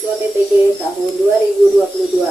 Siswa BPG tahun 2022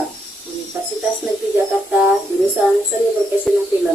Universitas Negeri Jakarta, jurusan Seni Profesional Film.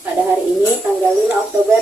Pada hari ini, tanggal 5 Oktober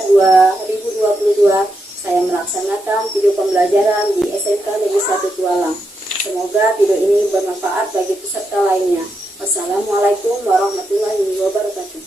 2022, saya melaksanakan video pembelajaran di SMK Negeri 1 Tualang. Semoga video ini bermanfaat bagi peserta lainnya. Wassalamualaikum warahmatullahi wabarakatuh.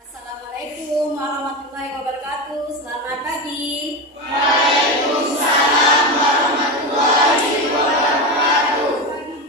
Assalamualaikum warahmatullahi wabarakatuh. Selamat pagi. Waalaikumsalam warahmatullahi wabarakatuh.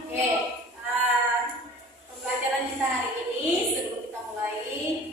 Oke, pembelajaran kita hari ini, sebelum kita mulai,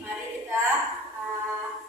mari kita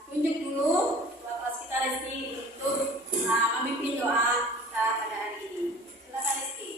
tunjuk dulu ketua kelas kita Rizky untuk memimpin doa kita pada hari ini. Silakan Rizky.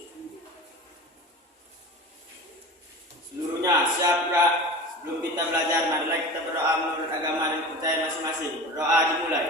Seluruhnya siap gerak. Sebelum kita belajar, marilah kita berdoa menurut agama dan kepercayaan masing-masing. Berdoa dimulai.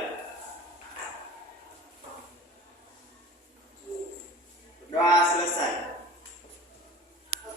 Berdoa selesai.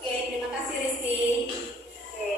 Oke, terima kasih Rizky. Oke,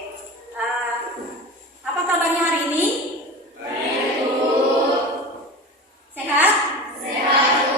apa kabarnya hari ini? Baik, Sehat? sehat.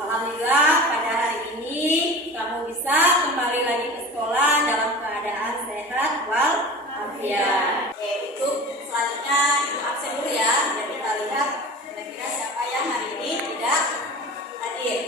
Alhamdulillah pada hari ini kamu bisa kembali lagi ke sekolah dalam keadaan sehat walafiat. Oke, untuk selanjutnya ibu absen dulu ya. Dan kita lihat kira-kira siapa yang hari ini tidak hadir.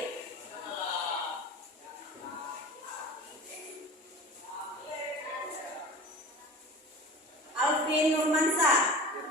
Alvin Nurmansa.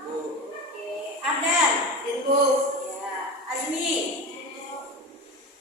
Oke, Ardan, Dirgo. Ya, Azmi.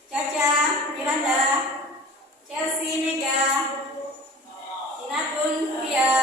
Caca, Miranda, Chelsea, Mega, Sinatun, Ria,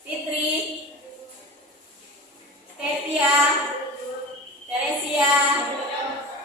Fitri, Stevia, Teresia,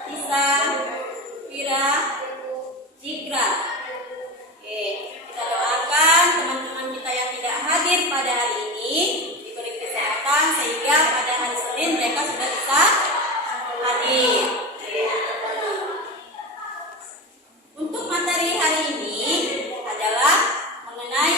Tisa, Vira, Jikra. Oke, kita doakan teman-teman kita yang tidak hadir pada hari ini diberi kesehatan sehingga pada hari Senin mereka sudah bisa hadir. Untuk materi hari ini adalah mengenai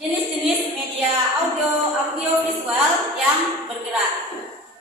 jenis-jenis media audio visual yang bergerak.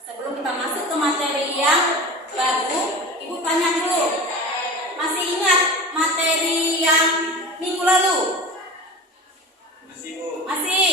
Sebelum kita masuk ke materi yang baru, Ibu tanya dulu, masih ingat materi yang minggu lalu? Masih, Bu. Masih?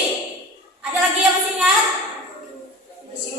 Ada lagi yang masih ingat? Masih.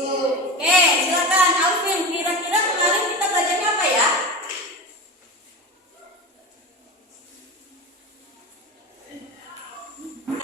Oke, silakan Alvin. Kira-kira kemarin kita belajarnya apa ya?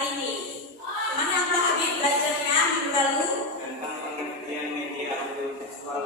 Ini. Gimana yang Pak Habib belajarnya minggu lalu? Tentang pengertian media audio visual.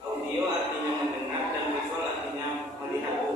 Audio artinya mendengar dan visual artinya melihat, Bu.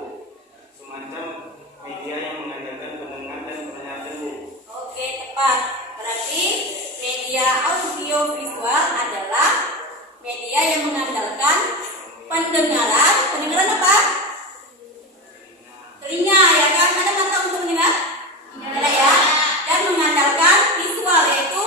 Semacam media yang mengandalkan pendengar dan penglihatan, Bu. Oke, tepat. Berarti media audio visual adalah media yang mengandalkan pendengaran. Pendengaran apa? Telinga, ya kan? Ada mata untuk mendengar? Ada ya. Dan mengandalkan visual, yaitu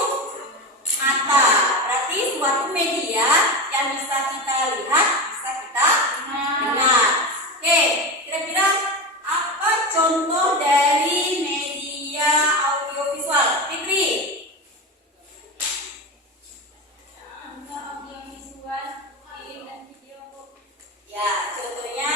mata. Berarti suatu media yang bisa kita lihat, bisa kita dengar. Oke, kira-kira apa contoh dari media audio visual? Fitri. Audio visual, film dan video. Ya, contohnya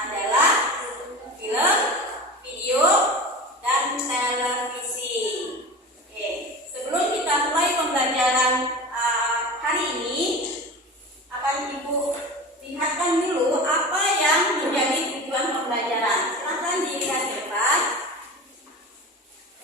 adalah film, video, dan televisi. Oke, sebelum kita mulai pembelajaran hari ini, akan Ibu lihatkan dulu apa yang menjadi tujuan pembelajaran. Silahkan dilihat di depan.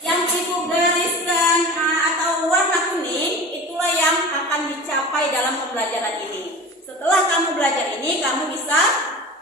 Yang Ibu gariskan atau warna kuning, itulah yang akan dicapai dalam pembelajaran ini. Setelah kamu belajar ini, kamu bisa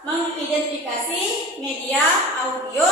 mengidentifikasi media audio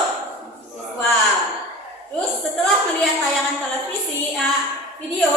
visual. Terus setelah melihat tayangan televisi, video,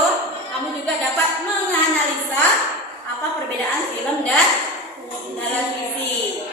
kamu juga dapat menganalisa apa perbedaan film dan televisi.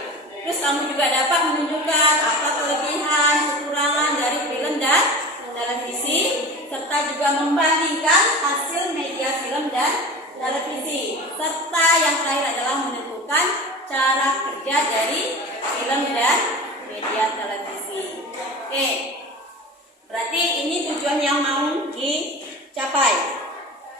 Terus kamu juga dapat menunjukkan apa kelebihan, kekurangan dari film dan televisi, serta juga membandingkan hasil media film dan televisi. Serta yang terakhir adalah menentukan cara kerja dari film dan media televisi. Oke, berarti ini tujuan yang mau dicapai.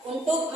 Untuk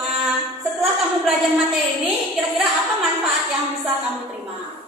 setelah kamu belajar materi ini, kira-kira apa manfaat yang bisa kamu terima?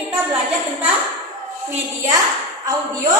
kita belajar tentang media audio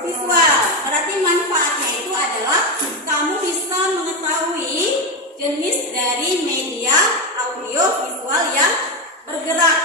visual. Berarti manfaatnya itu adalah kamu bisa mengetahui jenis dari media audio visual yang bergerak.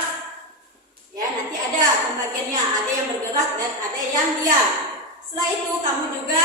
Ya, nanti ada pembagiannya, ada yang bergerak dan ada yang diam. Setelah itu kamu juga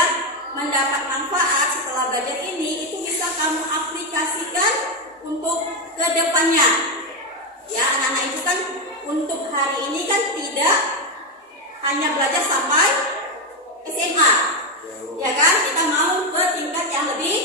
mendapat manfaat setelah belajar ini, itu bisa kamu aplikasikan untuk kedepannya. Ya, anak-anak itu kan untuk hari ini kan tidak hanya belajar sampai SMA, ya kan? Kita mau ke tingkat yang lebih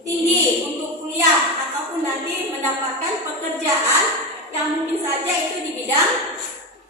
tinggi untuk kuliah ataupun nanti mendapatkan pekerjaan yang mungkin saja itu di bidang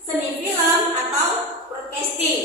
seni film atau broadcasting,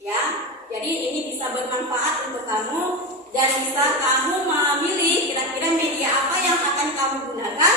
ya. Jadi ini bisa bermanfaat untuk kamu dan bisa kamu memilih kira-kira media apa yang akan kamu gunakan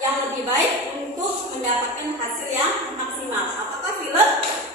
yang lebih baik untuk mendapatkan hasil yang maksimal. Apakah film,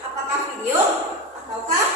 apakah video, ataukah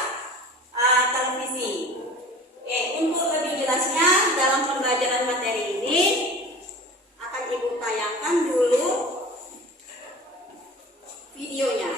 televisi. Oke, untuk lebih jelasnya dalam pembelajaran materi ini akan Ibu tayangkan dulu videonya.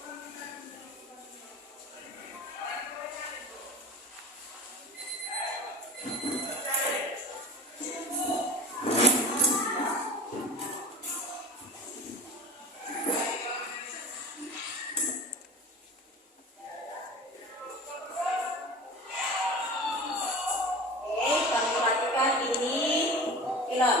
Film.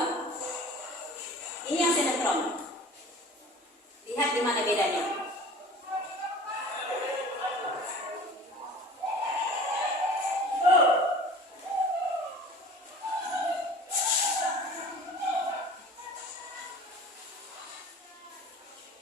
Ini yang sinetron. Lihat di mana bedanya.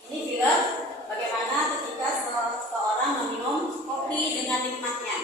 Ini film bagaimana ketika seseorang meminum kopi dengan nikmatnya.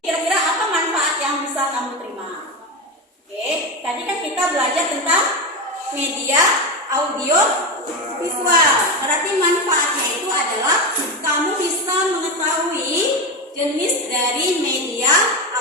Kira-kira apa manfaat yang bisa kamu terima? Oke, tadi kan kita belajar tentang media audio visual. Berarti manfaatnya itu adalah kamu bisa mengetahui jenis dari media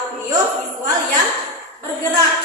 audio visual yang bergerak.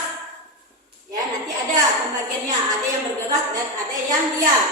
Ya, nanti ada pembagiannya, ada yang bergerak dan ada yang diam.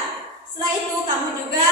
Setelah itu kamu juga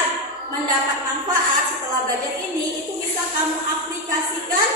mendapat manfaat setelah belajar ini, itu bisa kamu aplikasikan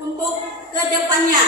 untuk kedepannya.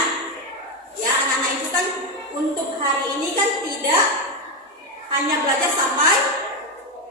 Ya, anak-anak itu kan untuk hari ini kan tidak hanya belajar sampai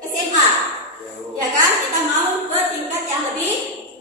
SMA, ya kan? Kita mau ke tingkat yang lebih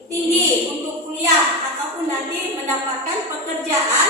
tinggi untuk kuliah ataupun nanti mendapatkan pekerjaan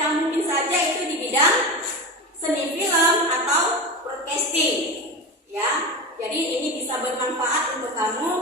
yang mungkin saja itu di bidang seni film atau broadcasting, ya. Jadi ini bisa bermanfaat untuk kamu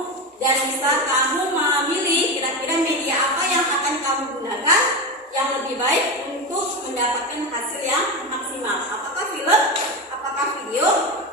dan bisa kamu memilih kira-kira media apa yang akan kamu gunakan yang lebih baik untuk mendapatkan hasil yang maksimal. Apakah film, apakah video,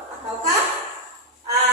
ataukah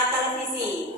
televisi.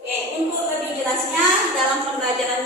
Oke, untuk lebih jelasnya dalam pembelajaran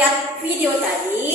melihat video tadi,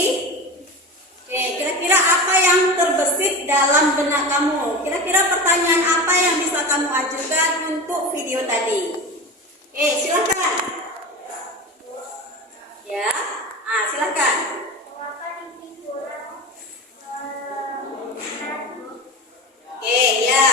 oke, kira-kira apa yang terbesit dalam benak kamu? Kira-kira pertanyaan apa yang bisa kamu ajukan untuk video tadi? Oke, silakan. Ya, silakan. Oke, ya.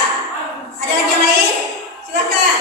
Ada lagi yang lain? Silakan.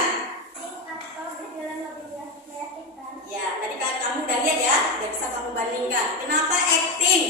Ya, tadi kan kamu udah lihat ya, udah bisa kamu bandingkan. Kenapa acting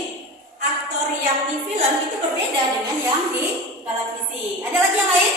aktor yang di film itu berbeda dengan yang di televisi? Ada lagi yang lain?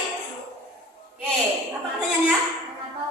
Oke, apa pertanyaannya? Kenapa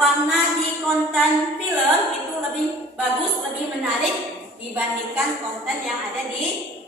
warna di konten film itu lebih bagus, lebih menarik dibandingkan konten yang ada di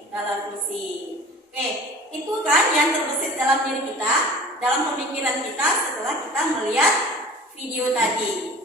televisi? Oke, itu kan yang terbesit dalam diri kita, dalam pemikiran kita setelah kita melihat video tadi.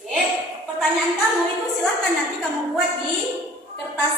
Oke, pertanyaan kamu itu silakan nanti kamu buat di kertas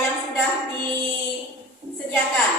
yang sudah disediakan.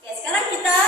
Oke, sekarang kita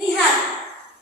lihat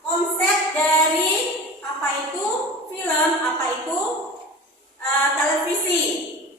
konsep dari apa itu film, apa itu televisi.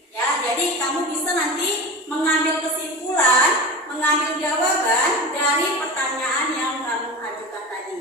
Ya, jadi kamu bisa nanti mengambil kesimpulan, mengambil jawaban dari pertanyaan yang kamu ajukan tadi.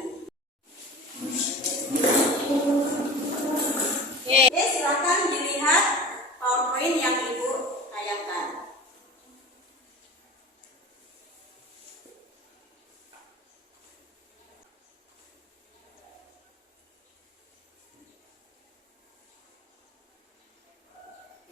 Oke, silakan dilihat PowerPoint yang Ibu tayangkan.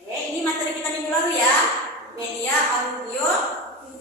Oke, ini materi kita minggu lalu ya, media audio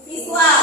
visual.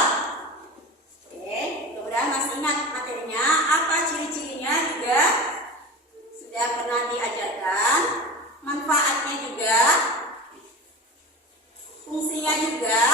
Oke, mudah-mudahan masih ingat materinya, apa ciri-cirinya juga sudah pernah diajarkan, manfaatnya juga, fungsinya juga.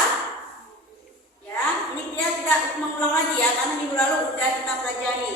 Ya, ini dia tidak mengulang lagi ya, karena minggu lalu sudah kita pelajari.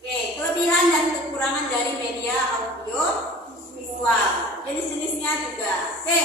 Oke, kelebihan dan kekurangan dari media audio visual, jenis-jenisnya juga. Oke,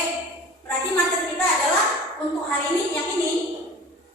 berarti materi kita adalah untuk hari ini yang ini,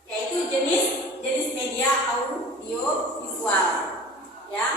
yaitu jenis media audio visual. Ya,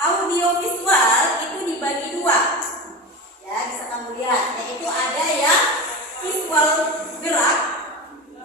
audio visual itu dibagi dua. Ya, bisa kamu lihat, yaitu ada yang visual gerak,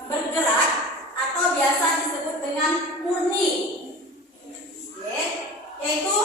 bergerak, atau biasa disebut dengan murni. Oke, yaitu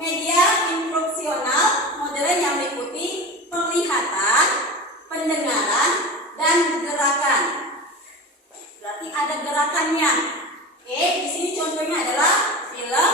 media instruksional modern yang meliputi penglihatan, pendengaran, dan gerakan. Berarti ada gerakannya. Oke, di sini contohnya adalah film,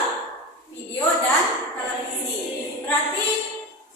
video, dan televisi. Berarti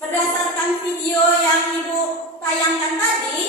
berdasarkan video yang Ibu tayangkan tadi,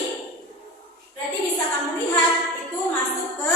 berarti bisa kamu lihat itu masuk ke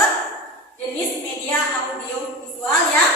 jenis media audio visual yang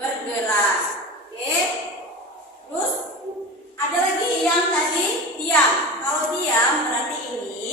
bergerak. Oke, terus ada lagi yang tadi diam. Kalau diam berarti ini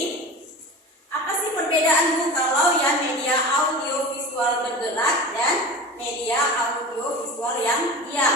apa sih perbedaan Bu kalau yang media audio visual bergerak dan media audio visual yang diam?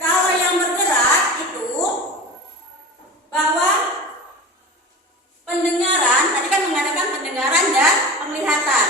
Kalau yang bergerak itu bahwa pendengaran, tadi kan mengatakan pendengaran dan penglihatan.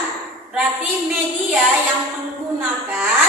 Berarti media yang menggunakan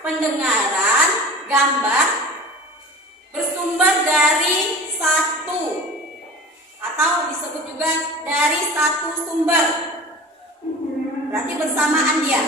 pendengaran, gambar bersumber dari satu atau disebut juga dari satu sumber. Berarti bersamaan dia.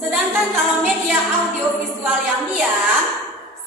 Sedangkan kalau media audio visual yang diam,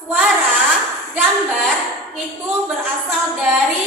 suara, gambar itu berasal dari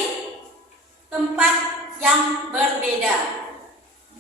tempat yang berbeda.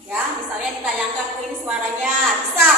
Ya, misalnya ditayangkan, oh ini suaranya, bisa.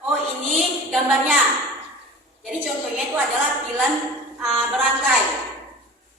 Oh ini gambarnya. Jadi contohnya itu adalah film berangkai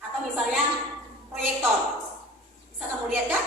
atau misalnya proyektor. Bisa kamu lihat kan?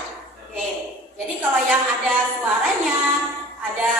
Oke. Jadi kalau yang ada suaranya, ada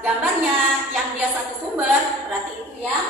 gambarnya, yang dia satu sumber, berarti itu yang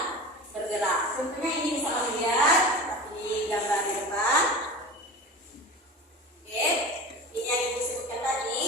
bergerak. Contohnya ini bisa kamu lihat di gambar di depan. Oke, ini yang Ibu sebutkan tadi,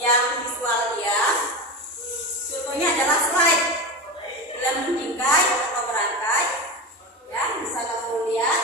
yang visual dia. Contohnya adalah slide film bingkai atau berangkai. Ya, bisa kamu lihat.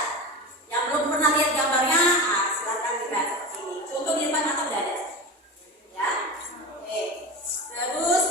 Yang belum pernah lihat gambarnya, silakan dilihat seperti ini. Contoh di depan atau dada. Ya, oke. Terus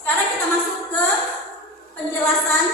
sekarang kita masuk ke penjelasan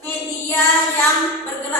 media yang bergerak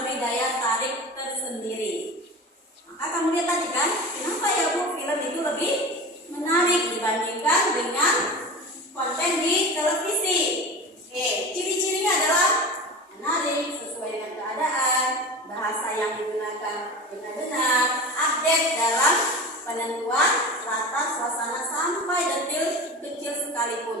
latar suasana sampai detil kecil sekalipun.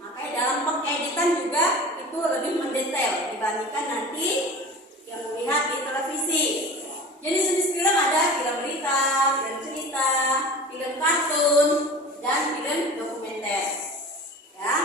Makanya dalam pengeditan juga itu lebih mendetail dibandingkan nanti yang melihat di televisi. Jenis-jenis film ada film berita, film cerita, film kartun, dan film dokumenter. Ya,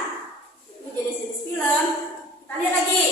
itu jenis-jenis film. Kita lihat lagi.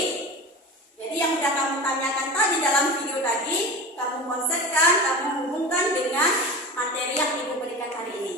Jadi yang sudah kamu tanyakan tadi dalam video tadi, kamu konsepkan, kamu hubungkan dengan materi yang ibu berikan hari ini.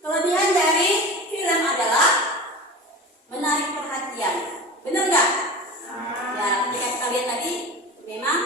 Kelebihan dari film adalah menarik perhatian. Benar nggak? Ya, ketika kita lihat tadi, memang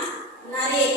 menarik.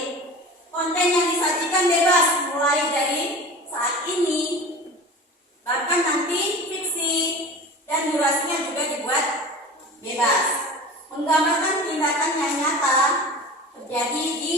Konten yang disajikan bebas, mulai dari saat ini, bahkan nanti fiksi, dan durasinya juga dibuat bebas. Menggambarkan tindakan yang nyata terjadi di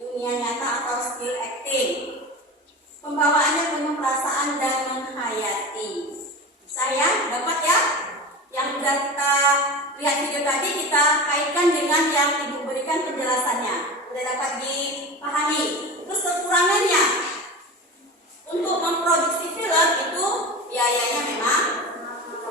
dunia nyata atau skill acting. Pembawaannya penuh perasaan dan menghayati. Saya dapat ya? Yang sudah kita lihat video tadi kita kaitkan dengan yang ibu berikan penjelasannya. Sudah dapat dipahami. Terus kekurangannya, untuk memproduksi film itu biayanya memang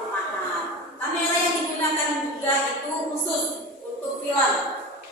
mahal. Kamera yang digunakan juga itu khusus untuk film.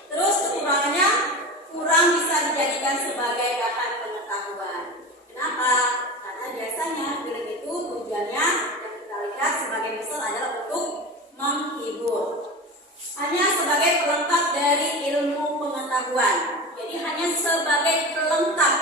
Terus kekurangannya kurang bisa dijadikan sebagai bahan pengetahuan. Kenapa? Karena biasanya film itu tujuannya yang kita lihat sebagai besar adalah untuk menghibur. Hanya sebagai pelengkap dari ilmu pengetahuan. Jadi hanya sebagai pelengkap.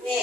Oke.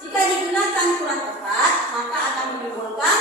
Jika digunakan kurang tepat, maka akan menimbulkan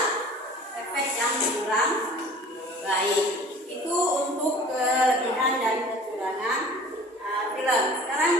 efek yang kurang baik. Itu untuk kelebihan dan kekurangan film. Sekarang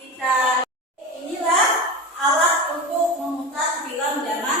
kita inilah alat untuk memutar film zaman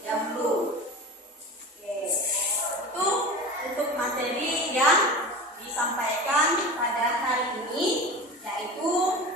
dahulu. Oke. Itu untuk materi yang disampaikan pada hari ini, yaitu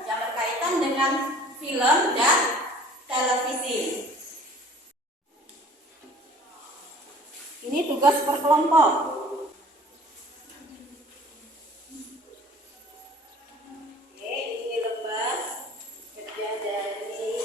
yang berkaitan dengan film dan televisi. Ini tugas per kelompok. Oke, ini lembar kerja dari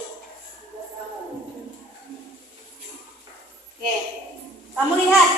tugas kamu. Oke, kamu lihat.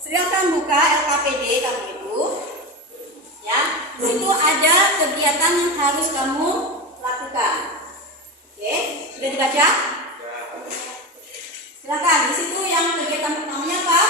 Silakan buka LKPD kamu itu. Ya, di situ ada kegiatan yang harus kamu lakukan. Oke, sudah dibaca? Silakan. Di situ yang kegiatan pertamanya apa?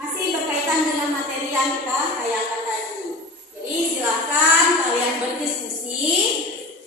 Masih berkaitan dengan materi yang kita kayakan tadi. Jadi silakan kalian berdiskusi,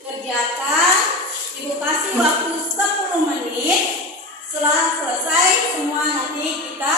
kerjakan. Ibu kasih waktu 10 menit. Setelah selesai semua nanti kita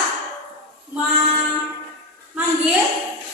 memanggil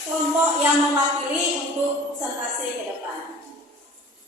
kelompok yang mewakili untuk presentasi ke depan.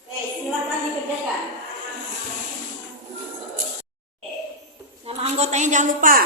Oke, silakan dikerjakan. Nama anggotanya jangan lupa.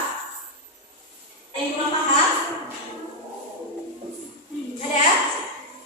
Ada yang kurang paham? Ada?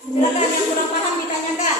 Silakan yang kurang paham ditanyakan.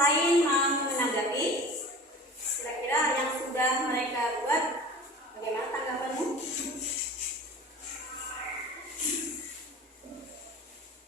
lain mau menanggapi? Kira-kira yang sudah mereka buat, bagaimana tanggapannya?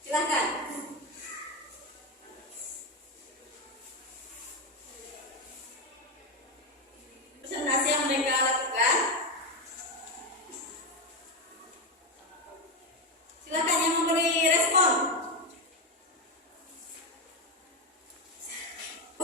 Silakan. Presentasi yang mereka lakukan. Silakan yang memberi respon.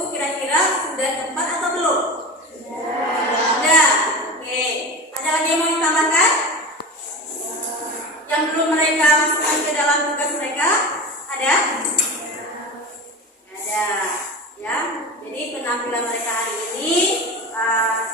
Kira-kira sudah tepat atau belum? Sudah. Oke. Ada lagi yang mau ditambahkan? Yang belum mereka masukkan ke dalam tugas mereka? Ada? Ada. Ya. Jadi penampilan mereka hari ini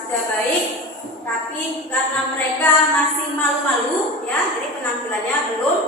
sudah baik, tapi karena mereka masih malu-malu, ya, jadi penampilannya belum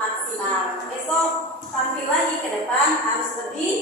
maksimal. Besok tampil lagi ke depan harus lebih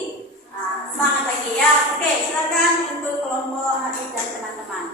semangat lagi ya. Oke, silakan untuk kelompok adik dan teman-teman.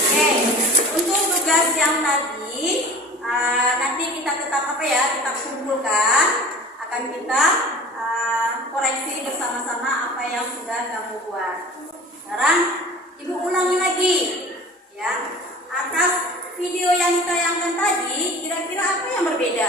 Oke, untuk tugas yang tadi nanti kita tetap kita kumpulkan, akan kita koreksi bersama-sama apa yang sudah kamu buat. Sekarang ibu ulangi lagi, ya, atas video yang ditayangkan tadi, kira-kira apa yang berbeda?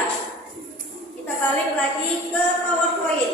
Kita balik lagi ke PowerPoint.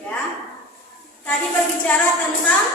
Ya. Tadi berbicara tentang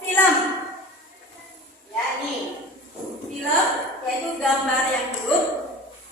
film. Ya, ini. Film yaitu gambar yang hidup.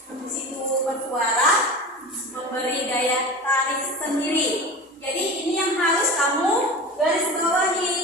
Di situ bersuara, memberi daya tarik sendiri. Jadi ini yang harus kamu garis bawahi.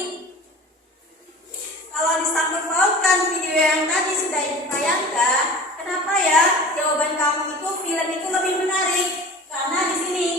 Kalau disangkut pautkan video yang tadi sudah ditayangkan, kenapa ya jawaban kamu itu film itu lebih menarik? Karena di sini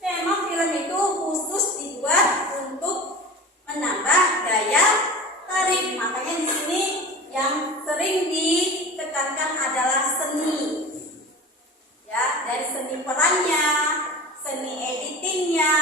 memang film itu khusus dibuat untuk menambah daya tarik. Makanya di sini yang sering ditekankan adalah seni. Ya, dari seni perannya, seni editingnya,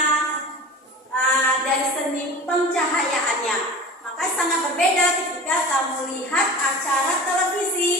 dan seni pencahayaannya. Maka sangat berbeda ketika kamu lihat acara televisi.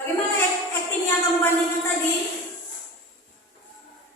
Bagaimana akting yang kamu bandingkan tadi?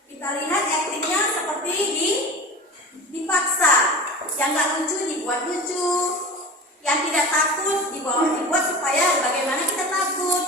Kita lihat aktingnya seperti dipaksa. Yang nggak lucu dibuat lucu. Yang tidak takut dibuat supaya bagaimana kita takut.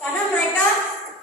Karena mereka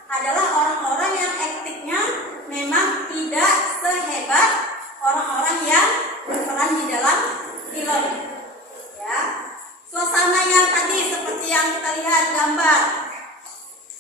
adalah orang-orang yang aktingnya memang tidak sehebat orang-orang yang berperan di dalam film. Ya, suasananya tadi seperti yang kita lihat gambar.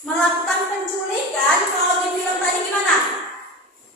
Melakukan penculikan kalau di film tadi gimana?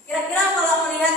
Kira-kira kalau melihat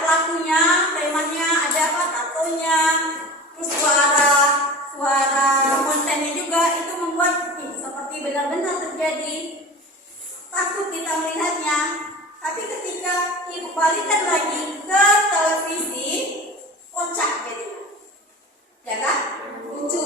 pelakunya, premannya ada apa? Tatonya, terus suara kontennya juga itu membuat seperti benar-benar terjadi. Takut kita melihatnya. Tapi ketika ibu balikan lagi ke televisi, kocak gitu. Ya kan? Lucu.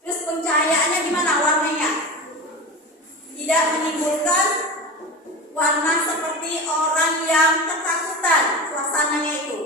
Terus pencahayaannya gimana warnanya? Tidak menimbulkan warna seperti orang yang ketakutan suasananya itu.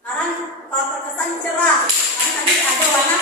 Karena kalau terkesan cerah, karena tadi ada warna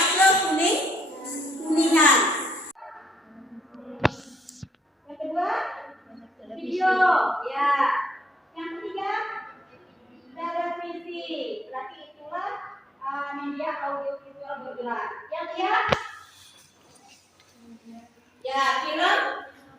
kuningan. Yang kedua, video, ya. Yang ketiga, televisi. Berarti itulah media audiovisual bergerak. Yang ketiga, ya, film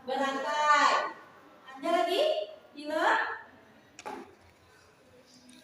berangkai. Ada lagi film.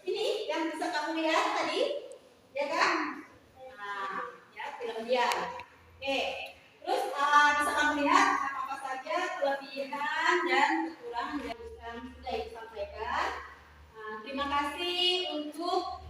Ini yang bisa kamu lihat tadi, ya kan? Nah, ya film dia. Oke, terus bisa kamu lihat apa saja kelebihan dan kekurangan yang sudah disampaikan. Terima kasih untuk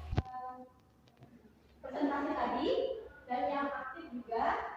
presentasi tadi dan yang aktif juga.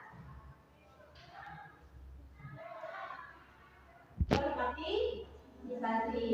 Partisipasi.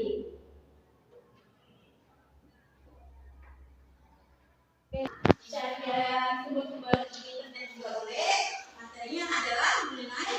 Cara sumber-sumber internet juga boleh. Materinya adalah mengenai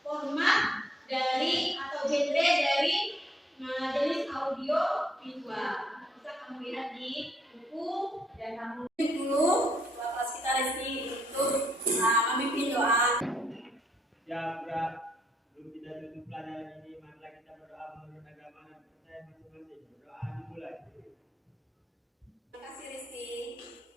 format dari atau genre dari jenis audio visual. Bisa kamu lihat di buku dan kamu